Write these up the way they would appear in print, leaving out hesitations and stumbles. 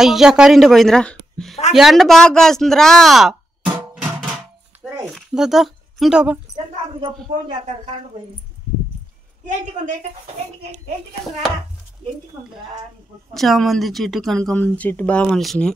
అయ్యా కరెంట్ పోయిందిరా. ఎండ బాగా కాస్తుందిరా. ఇంటోబా చామంతి చెట్టు కనకాంబరం చెట్టు బాగా మలిసినాయి.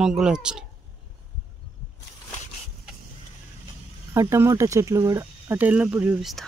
మొగ్గులు వచ్చినాయి. ఆ టమోటా చెట్లు కూడా అటు వెళ్ళినప్పుడు చూపిస్తా.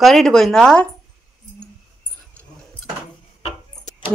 కరెంట్ పోయిందా?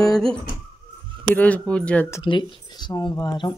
ఏది ఈరోజు పూజ చేస్తుంది. సోమవారం.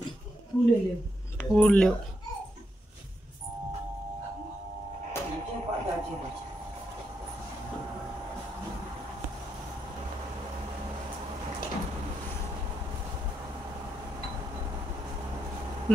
పూలు లేవు.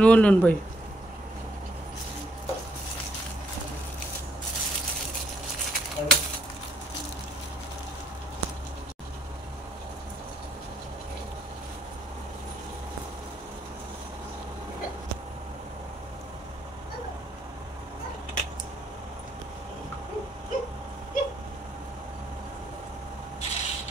నూనె పోయి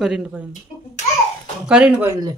కరెంట్ పోయింది. కరెంట్ పోయిందిలే.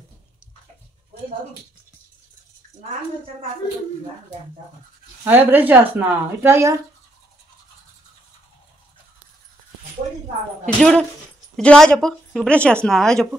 అయ్యా బ్రష్ చేస్తున్నా. ఇట్లా అయ్యా ఇది చూడు. ఇది చెప్పు. ఇక బ్రష్ చేస్తున్నా చెప్పు.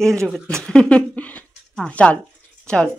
ఏం చూపిస్తున్నా. చాలు చాలు.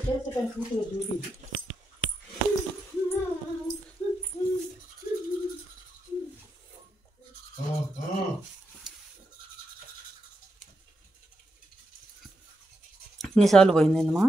ఎన్నిసార్లు పోయిందమ్మా.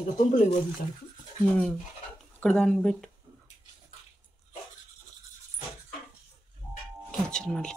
ఇక తుంపులు వదులుతాడు. ఇక్కడ దాన్ని పెట్టు. వచ్చింది మళ్ళీ.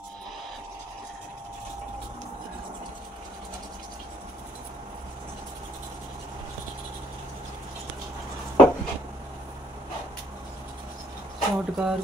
తోటగారు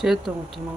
చేత్తో ముట్టినా.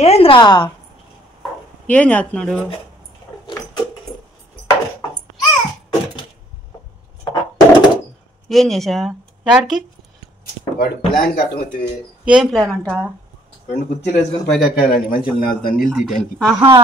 ఏంద్రా ఏం చేస్తున్నాడు? ఏం చేసా? యాడికి? వాడు ప్లాన్ కట్టమొత్తి. ఏం ప్లాన్ అంట? 2 కుర్చీలు వేసుకొని పైకి ఎక్కాలని మంచి నీళ్ళు తీయడానికి. ఆహా,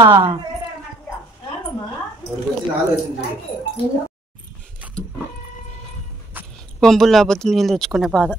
పంపులు లేకపోతే నీళ్ళు తెచ్చుకునే బాధ.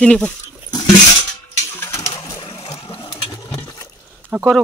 దీనికి కూర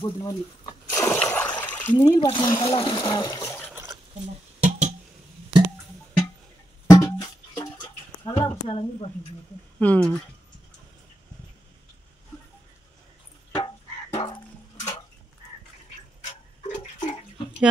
పొద్దున నీళ్ళు పట్టిన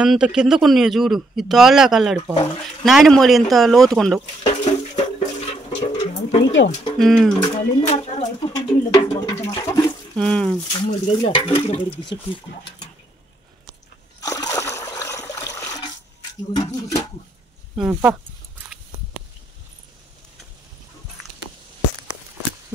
ఎంత కిందకున్నాయో చూడు. ఈ తోళ్ళ కల్లాడిపోవాలి. నాయనమూలి ఎంత లోతుకుండవు.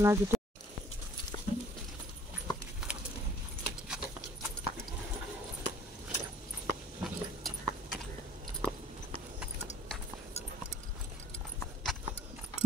నాకు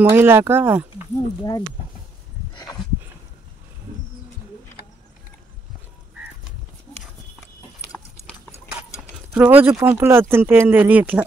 మొయ్యలాక గాలి రోజు పంపులు వస్తుంటే ఏం తెలియట్లా.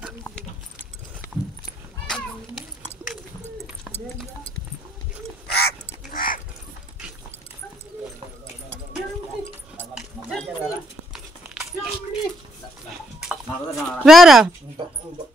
రారా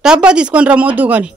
డబ్బా తీసుకొని రా మొద్దు కానీ.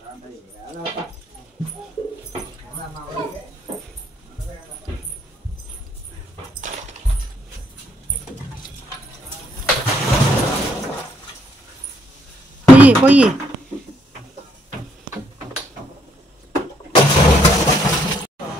పొయ్యి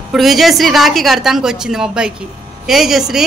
ఇప్పుడు విజయశ్రీ రాఖీ కడతానికి వచ్చింది మా అబ్బాయికి. ఏ విజయశ్రీ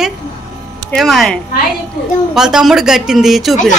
ఏమా వాళ్ళ తమ్ముడు కట్టింది చూపి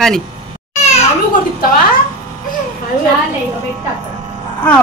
కానీ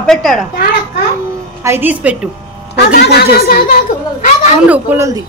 పెట్టాడా అవి తీసి పెట్టు. పొద్దున పూజ చేసి ఉండు పుల్లలది.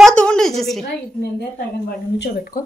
వద్దు ఉండు నుంచోబెట్టుకో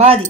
బాది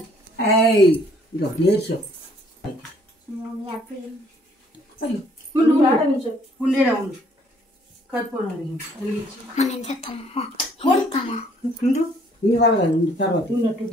ఉండేడా ఉండు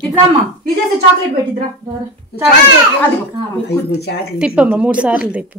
ఇట్రామ్మా ఇదేసి చాక్లెట్ పెట్టిద్రా. తిప్పమ్మా 3 సార్లు తిప్పు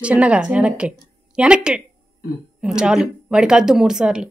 చిన్నగా వెనక్కి వెనక్కి చాలు. వాడికి అద్దు 3 సార్లు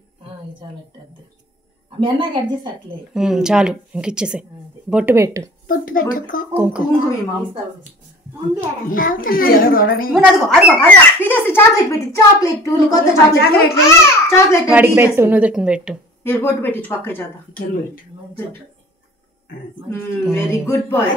చాలు. ఇంకిచ్చేసే బొట్టు పెట్టు. చాక్లెట్ పెట్టి చాక్లెట్ వాడికి పెట్టు నుదుటిని పెట్టు. బొట్టు పెట్టించు పక్క చేద్దాం. Very good bye.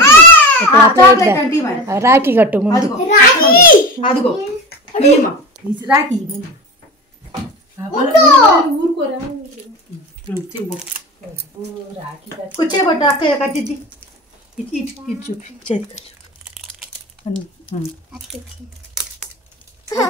రాఖీ కట్టు ముందు. అదిగో రాఖీ కూర్చోబట్టు అక్కయ్య కట్టిద్ది. ఇటు ఇటు ఇటు చూపి చేతి ఖర్చు.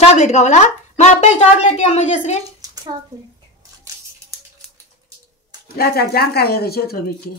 చాక్లెట్ కావాలా? మా అబ్బాయి చాక్లెట్ అమ్మాయి చేసి జాంకాయ చేతిలో పెట్టి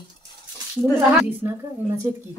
తీసినాక నా చేతికి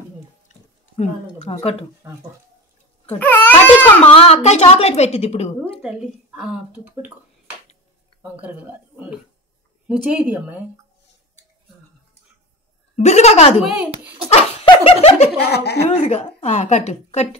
కట్టు పట్టించుకోమ్మా. అక్కయ్య చాక్లెట్ పెట్టింది ఇప్పుడు. తల్లి తుత్తు పెట్టుకో. వంకరగా కాదు నువ్వు చేయది అమ్మాయి. బిర్రుగా కాదు లూజ్గా కట్టు కట్టు.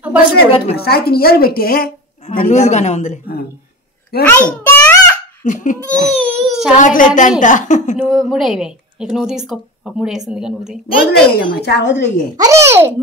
సాయిని ఏరు పెట్టే లూజ్గానే ఉందిలే. చాక్లెట్ అంట. నువ్వు ముడేవే ఇక నువ్వు తీసుకో. ఒక 3 వేసింది నువ్వు వదిలేయమ్మా. చాలా వదిలేయ్యే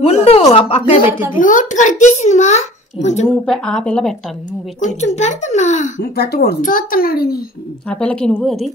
ముందు అక్కయ్య పెట్టింది. నువ్వు ఆ పిల్ల పెట్టాలి. నువ్వు పెట్టి పెట్టకూడదు. ఆ పిల్లకి నువ్వు అది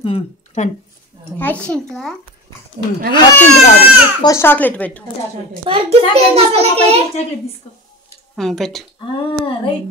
ఫస్ట్ చాక్లెట్ పెట్టు. పెట్టు.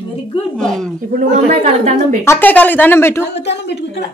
Very good. ఇప్పుడు నువ్వు అమ్మాయి కాళ్ళకి దండం పెట్టు. అక్కయ్య కాళ్ళకి దండం పెట్టు.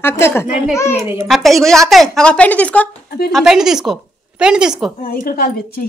అక్కయ్య అక్కయ్య ఇగో అక్కయ్య ఆ పెన్ను తీసుకో. ఆ పెన్ను తీసుకో. పెన్ను తీసుకో. ఇక్కడ కాలు పెట్టి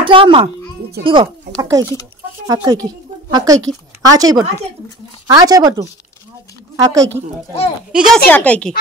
ఇట్లా అమ్మా. ఇగో అక్కయ్యకి అక్కయ్యకి అక్కయ్యకి ఆ చేయబట్టు అక్కయ్యకి విజయశ్రీ అక్కయ్యకి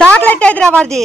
చాక్లెట్ ఎదురా వాడిది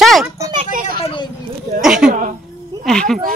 చాయ్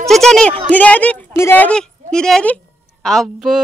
చూచా నీదేది అబ్బో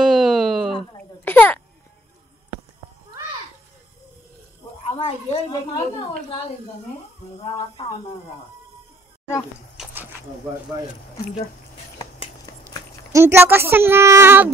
ఇంట్లోకి వస్తున్నా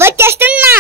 వచ్చేస్తున్నా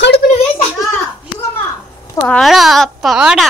కడుపులు వేసా పాడా పాడా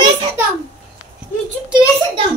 వేసేద్దాం చుట్టూ వేసేద్దాం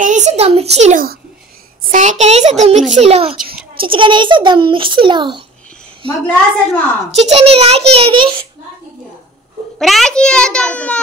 వేసేద్దాం మిక్సీలో సాయకం వేసేద్దాం మిక్సీలో చిచ్చకన వేసేద్దాం మిక్సీలో చిచ్చని రాఖీ ఏది రాఖీ వేద్దామ్మా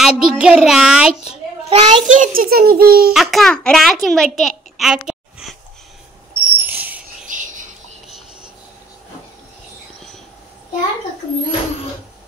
అదిగ రాఖీ రాఖీ చిచ్చనిది అక్క రాఖీ బట్టే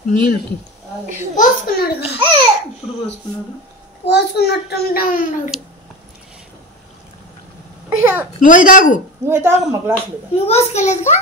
నీళ్ళకి పోసుకున్నట్టుంటా ఉన్నాడు నువ్వు తాగు నువ్వు పోసుకెళ్ళదుగా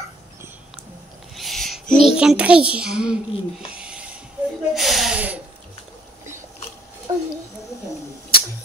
నీకెంత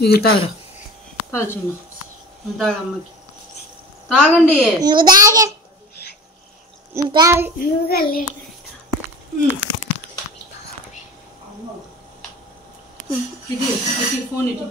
ఇది తాగరా తాగు చిన్న నువ్వు తాగు అమ్మకి తాగండి నువ్వు తాగే నువ్వు ఫోన్ ఇటు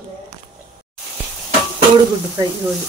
కోడిగుడ్డు ఫ్రై ఈరోజు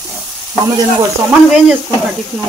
అమ్మ తినకూడదు అమ్మ నువ్వేం చేసుకుంటా టిఫిన్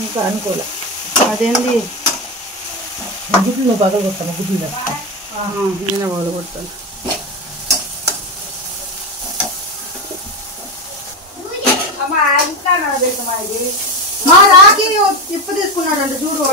ఇంకా అనుకోలే అదేంది గుడ్లు పగలు కొడతాను గుడ్లు నేనే పగలు కొడతాను మా రాకి తిప్పు తీసుకున్నాడు చూడు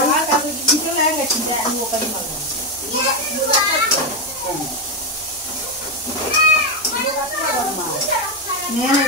నేనే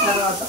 తర్వాత